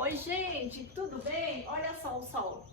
Oi, gente, tudo bem? Olha só o sol.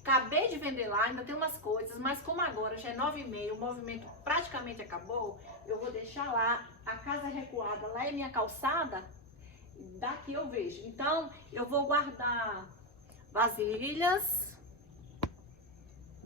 Acabei de vender lá, ainda tem umas coisas, mas como agora já é 9h30, o movimento praticamente acabou, eu vou deixar lá, a casa recuada, lá é minha calçada, daqui eu vejo. Então, eu vou guardar vasilhas,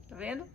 tá vendo?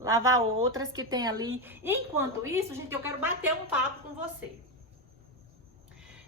Lavar outras que tem ali. Enquanto isso, gente, eu quero bater um papo com você.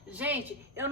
Gente, eu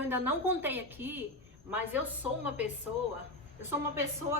ainda não contei aqui, mas eu sou uma pessoa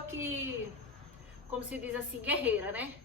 que, como se diz assim, guerreira, né?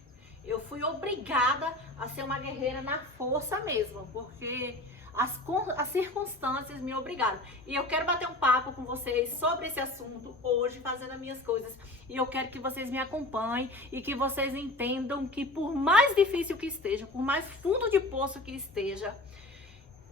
Eu fui obrigada a ser uma guerreira na força mesmo, porque as circunstâncias me obrigaram. E eu quero bater um papo com vocês sobre esse assunto hoje, fazendo as minhas coisas. E eu quero que vocês me acompanhem e que vocês entendam que por mais difícil que esteja, por mais fundo de poço que esteja,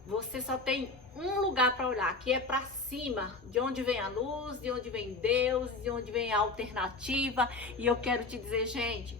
você só tem um lugar para olhar, que é para cima, de onde vem a luz, de onde vem Deus, de onde vem a alternativa. E eu quero te dizer, gente,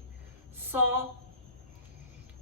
só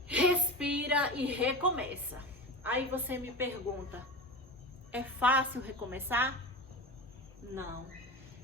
respira e recomeça. Aí você me pergunta, é fácil recomeçar? Não.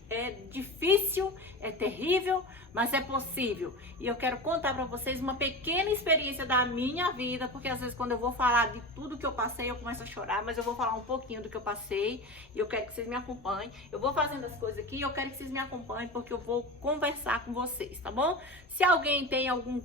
É difícil, é terrível, mas é possível. E eu quero contar para vocês uma pequena experiência da minha vida, porque às vezes quando eu vou falar de tudo que eu passei, eu começo a chorar, mas eu vou falar um pouquinho do que eu passei e eu quero que vocês me acompanhem. Eu vou fazendo as coisas aqui e eu quero que vocês me acompanhem, porque eu vou conversar com vocês, tá bom? Se alguém tem algum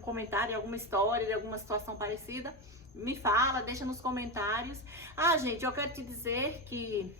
comentário, alguma história, de alguma situação parecida, me fala, deixa nos comentários. Ah, gente, eu quero te dizer que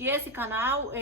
esse canal,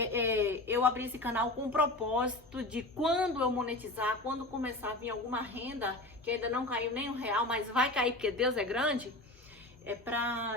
eu abri esse canal com o propósito de quando eu monetizar, quando começar a vir alguma renda, que ainda não caiu nem R$1, mas vai cair porque Deus é grande,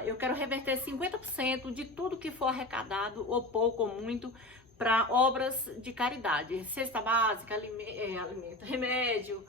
eu quero reverter 50% de tudo que for arrecadado, ou pouco ou muito, para obras de caridade. Cesta básica, alimento, remédio,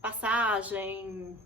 passagem,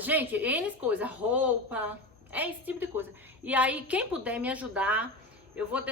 gente, N coisas, roupa, esse tipo de coisa. E aí, quem puder me ajudar, eu vou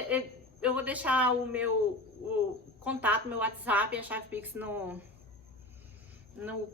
deixar o contato, meu WhatsApp e a chave Pix no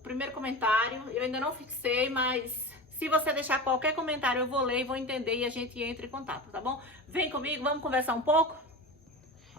primeiro comentário. Eu ainda não fixei, mas se você deixar qualquer comentário, eu vou ler e vou entender e a gente entra em contato, tá bom? Vem comigo, vamos conversar um pouco?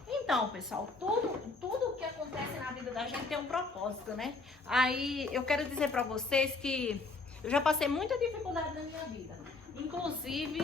Então, pessoal, tudo que acontece na vida da gente tem um propósito, né? Aí eu quero dizer pra vocês que eu já passei muita dificuldade na minha vida. Inclusive,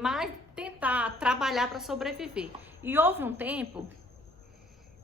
mais tentar trabalhar para sobreviver. E houve um tempo,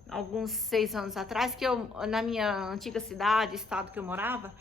alguns 6 anos atrás, que na minha antiga cidade, estado que eu morava,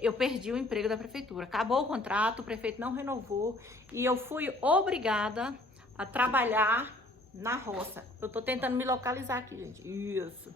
eu perdi o emprego da prefeitura. Acabou o contrato, o prefeito não renovou e eu fui obrigada a trabalhar na roça. Eu tô tentando me localizar aqui, gente. Isso.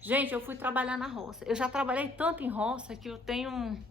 Gente, eu fui trabalhar na roça. Eu já trabalhei tanto em roça que eu tenho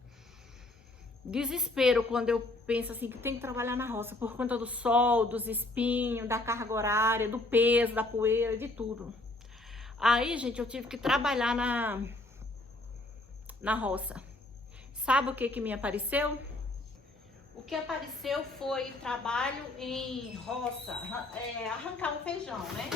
desespero quando eu penso assim que tem que trabalhar na roça por conta do sol, dos espinhos, da carga horária, do peso, da poeira, de tudo. Aí, gente, eu tive que trabalhar na roça. Sabe o que me apareceu? O que apareceu foi trabalho em roça, arrancar um feijão, né?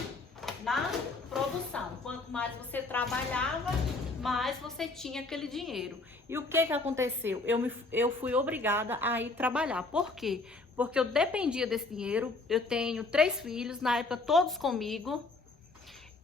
Na produção. Quanto mais você trabalhava, mais você tinha aquele dinheiro. E o que aconteceu? Eu fui obrigada a ir trabalhar. Por quê? Porque eu dependia desse dinheiro. Eu tenho 3 filhos, na época todos comigo.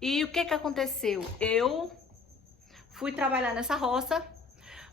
E o que aconteceu? Eu fui trabalhar nessa roça,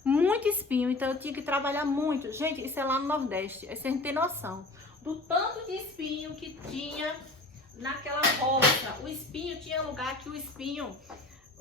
muito espinho, então eu tinha que trabalhar muito. Gente, isso é lá no Nordeste, aí vocês não tem noção do tanto de espinho que tinha naquela roça. O espinho, tinha lugar que o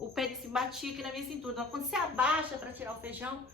pé de cima batia aqui na minha cintura. Então, quando você abaixa para tirar o feijão,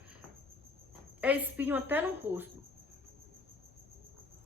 é espinho até no rosto.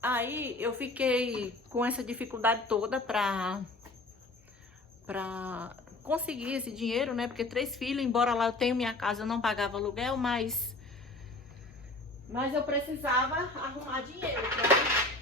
Aí eu fiquei com essa dificuldade toda para conseguir esse dinheiro, né? Porque 3 filhos, embora lá eu tenho minha casa, eu não pagava aluguel, mas eu precisava arrumar dinheiro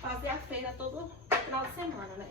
para fazer a feira todo final de semana, né?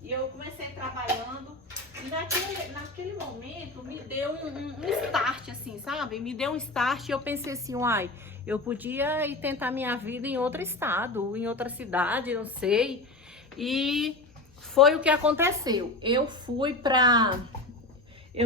E eu comecei trabalhando e naquele momento me deu um start, assim, sabe? Me deu um start e eu pensei assim, uai, eu podia ir tentar minha vida em outro estado, em outra cidade, não sei. E foi o que aconteceu. Eu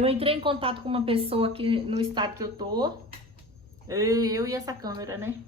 entrei em contato com uma pessoa aqui no estado que eu tô. Eu e essa câmera, né?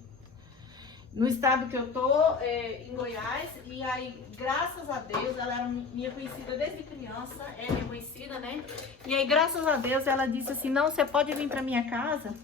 no estado que eu tô, em Goiás, e aí, graças a Deus, ela era minha conhecida desde criança, é minha conhecida, né? E aí, graças a Deus, ela disse assim, não, você pode vir pra minha casa,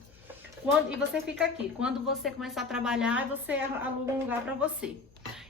e você fica aqui. Quando você começar a trabalhar, você aluga um lugar pra você.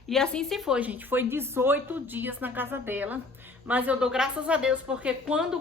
E assim se foi, gente. Foi 18 dias na casa dela, mas eu dou graças a Deus, porque quando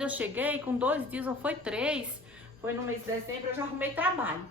eu cheguei, com 2 dias, ou foi 3, foi no mês de dezembro, eu já arrumei trabalho.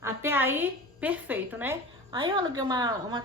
Até aí, perfeito, né? Aí eu aluguei uma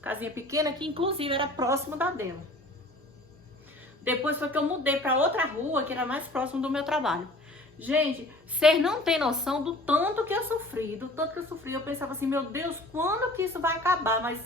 casinha pequena, que inclusive era próximo da dela. Depois foi que eu mudei para outra rua, que era mais próximo do meu trabalho. Gente, vocês não têm noção do tanto que eu sofri, Eu pensava assim, meu Deus, quando que isso vai acabar? Mas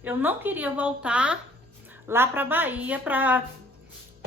eu não queria voltar lá para Bahia para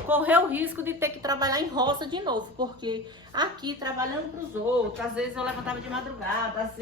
correr o risco de ter que trabalhar em roça de novo, porque aqui trabalhando para os outros, às vezes eu levantava de madrugada, às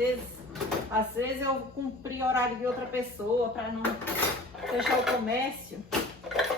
vezes eu cumpria horário de outra pessoa para não fechar o comércio,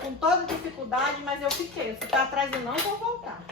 com toda dificuldade, mas eu fiquei. Se tá atrás eu não vou voltar.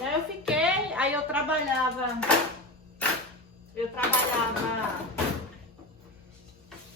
E aí eu fiquei, aí eu trabalhava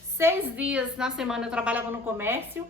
6 dias na semana, eu trabalhava no comércio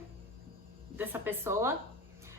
dessa pessoa.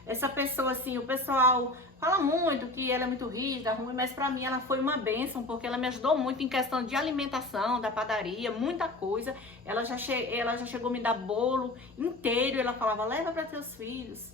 Essa pessoa, assim, o pessoal fala muito que ela é muito rígida, ruim, mas pra mim ela foi uma bênção, porque ela me ajudou muito em questão de alimentação, da padaria, muita coisa. Ela já chegou a me dar bolo inteiro, ela falava, leva para teus filhos.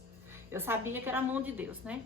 Eu sabia que era a mão de Deus, né?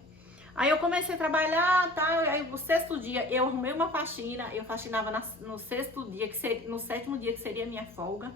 Aí eu comecei a trabalhar, tá? Aí o 6º dia eu arrumei uma faxina, eu faxinava no 6º dia, no 7º dia, que seria a minha folga.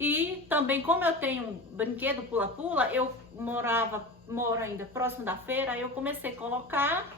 E também, como eu tenho um brinquedo pula-pula, eu moro ainda próximo da feira, aí eu comecei a colocar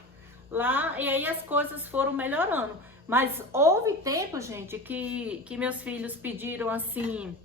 lá, e aí as coisas foram melhorando. Mas houve tempo, gente, que meus filhos pediram assim,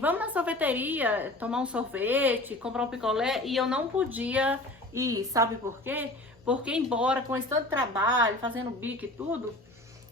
vamos na sorveteria, tomar um sorvete, comprar um picolé, e eu não podia ir, sabe por quê? Porque embora com esse tanto trabalho, fazendo bico e tudo,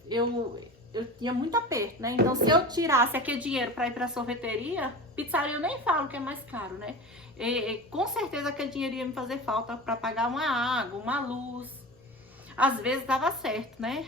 eu tinha muito aperto, né? Então, se eu tirasse aquele dinheiro para ir para a sorveteria, pizzaria eu nem falo que é mais caro, né? Com certeza aquele dinheiro ia me fazer falta para pagar uma água, uma luz. Às vezes dava certo, né?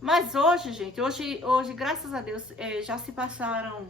Mas hoje, gente, hoje graças a Deus, já se passaram...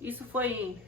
Isso foi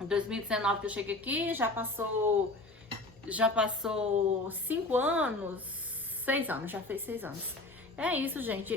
em 2019 que eu cheguei aqui, já passou 5 anos, 6 anos, já fez 6 anos. É isso, gente,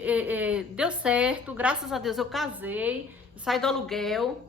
deu certo, graças a Deus eu casei, saí do aluguel,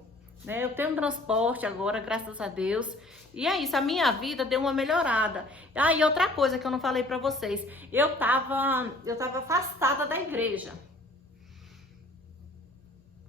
né? Eu tenho um transporte agora, graças a Deus. E é isso, a minha vida deu uma melhorada. Ah, e outra coisa que eu não falei pra vocês, eu tava afastada da igreja.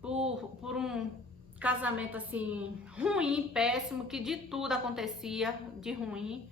Por um casamento assim, ruim, péssimo, que de tudo acontecia de ruim.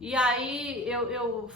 E aí eu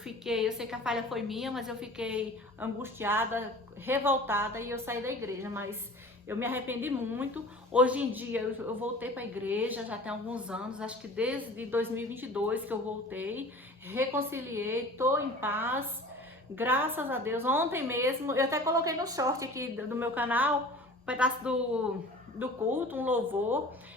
sei que a falha foi minha, mas eu fiquei angustiada, revoltada, e eu saí da igreja, mas eu me arrependi muito. Hoje em dia eu voltei para a igreja, já tem alguns anos, acho que desde 2022 que eu voltei, reconciliei, tô em paz, graças a Deus. Ontem mesmo, eu até coloquei no short aqui do meu canal, um pedaço do culto, um louvor,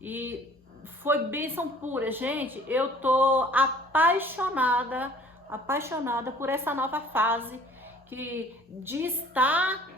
e foi bênção pura, gente. Eu tô apaixonada por essa nova fase de estar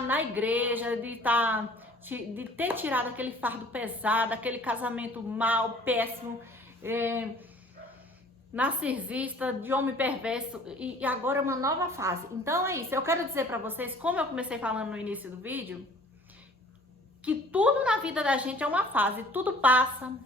na igreja, de ter tirado aquele fardo pesado, aquele casamento mal, péssimo, narcisista, de homem perverso, e agora é uma nova fase. Então é isso, eu quero dizer pra vocês, como eu comecei falando no início do vídeo, que tudo na vida da gente é uma fase, tudo passa.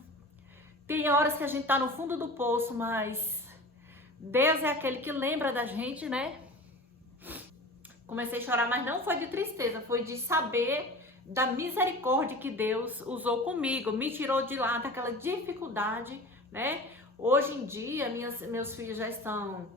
Tem horas que a gente tá no fundo do poço, mas Deus é aquele que lembra da gente, né? Comecei a chorar, mas não foi de tristeza, foi de saber da misericórdia que Deus usou comigo, me tirou de lá daquela dificuldade, né? Hoje em dia, meus filhos já estão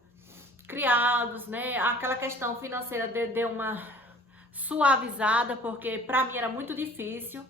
criados, né? Aquela questão financeira deu uma suavizada, porque para mim era muito difícil.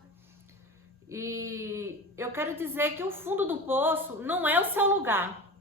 E eu quero dizer que o fundo do poço não é o seu lugar,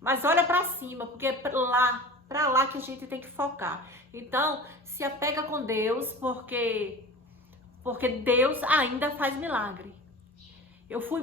mas olha para cima, porque é para lá que a gente tem que focar. Então, se apega com Deus, porque Deus ainda faz milagre. Eu fui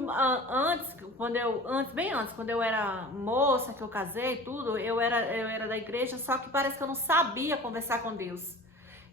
bem antes, quando eu era moça, que eu casei, tudo, eu era da igreja, só que parece que eu não sabia conversar com Deus.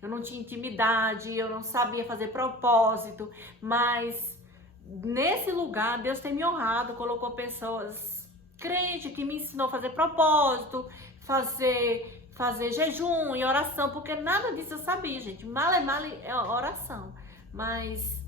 eu não tinha intimidade, eu não sabia fazer propósito, mas nesse lugar Deus tem me honrado, colocou pessoas crentes que me ensinou a fazer propósito, fazer jejum e oração, porque nada disso eu sabia, gente. Mal é oração. Mas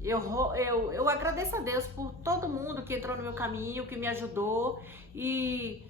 eu agradeço a Deus por todo mundo que entrou no meu caminho, que me ajudou e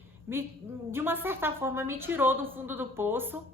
de uma certa forma me tirou do fundo do poço.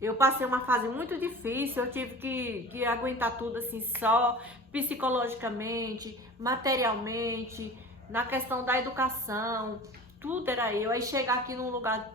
Eu passei uma fase muito difícil, eu tive que aguentar tudo assim só, psicologicamente, materialmente, na questão da educação, tudo era eu. Aí chegar aqui num lugar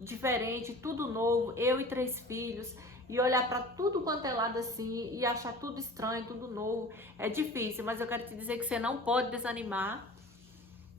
diferente, tudo novo, eu e 3 filhos, e olhar para tudo quanto é lado assim, e achar tudo estranho, tudo novo, é difícil, mas eu quero te dizer que você não pode desanimar,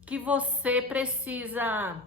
que você precisa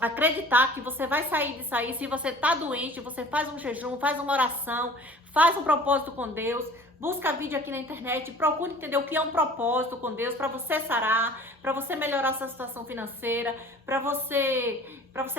acreditar que você vai sair disso aí. Se você tá doente, você faz um jejum, faz uma oração, faz um propósito com Deus, busca vídeo aqui na internet, procura entender o que é um propósito com Deus, para você sarar, para você melhorar a sua situação financeira, para você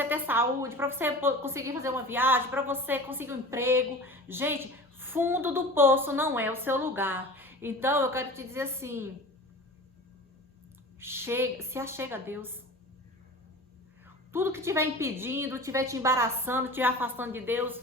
ter saúde, para você conseguir fazer uma viagem, para você conseguir um emprego. Gente, fundo do poço não é o seu lugar. Então eu quero te dizer assim, se achega a Deus. Tudo que estiver impedindo, estiver te embaraçando, estiver afastando de Deus,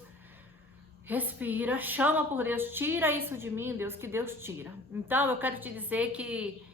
respira, chama por Deus, tira isso de mim, Deus, que Deus tira. Então, eu quero te dizer que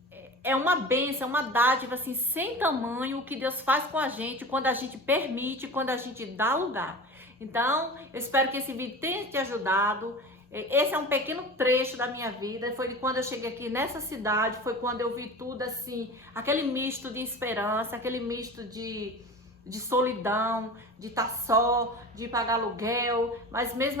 é uma bênção, uma dádiva, assim, sem tamanho, o que Deus faz com a gente, quando a gente permite, quando a gente dá lugar. Então, eu espero que esse vídeo tenha te ajudado. Esse é um pequeno trecho da minha vida, foi de quando eu cheguei aqui nessa cidade, foi quando eu vi tudo assim, aquele misto de esperança, aquele misto de solidão, de estar só, de pagar aluguel, mas mesmo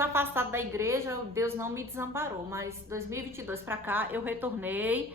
afastado da igreja, Deus não me desamparou. Mas 2022 para cá eu retornei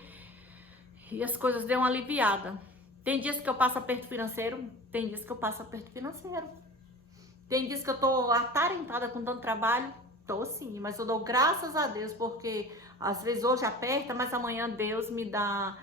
e as coisas deu uma aliviada. Tem dias que eu passo aperto financeiro, tem dias que eu passo aperto financeiro. Tem dias que eu tô atarentada com tanto trabalho, tô sim, mas eu dou graças a Deus, porque às vezes hoje aperta, mas amanhã Deus me dá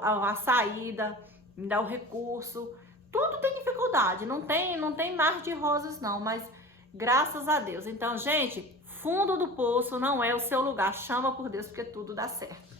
a saída, me dá o recurso. Tudo tem dificuldade, não tem mar de rosas não, mas graças a Deus. Então, gente, fundo do poço não é o seu lugar, chama por Deus, porque tudo dá certo.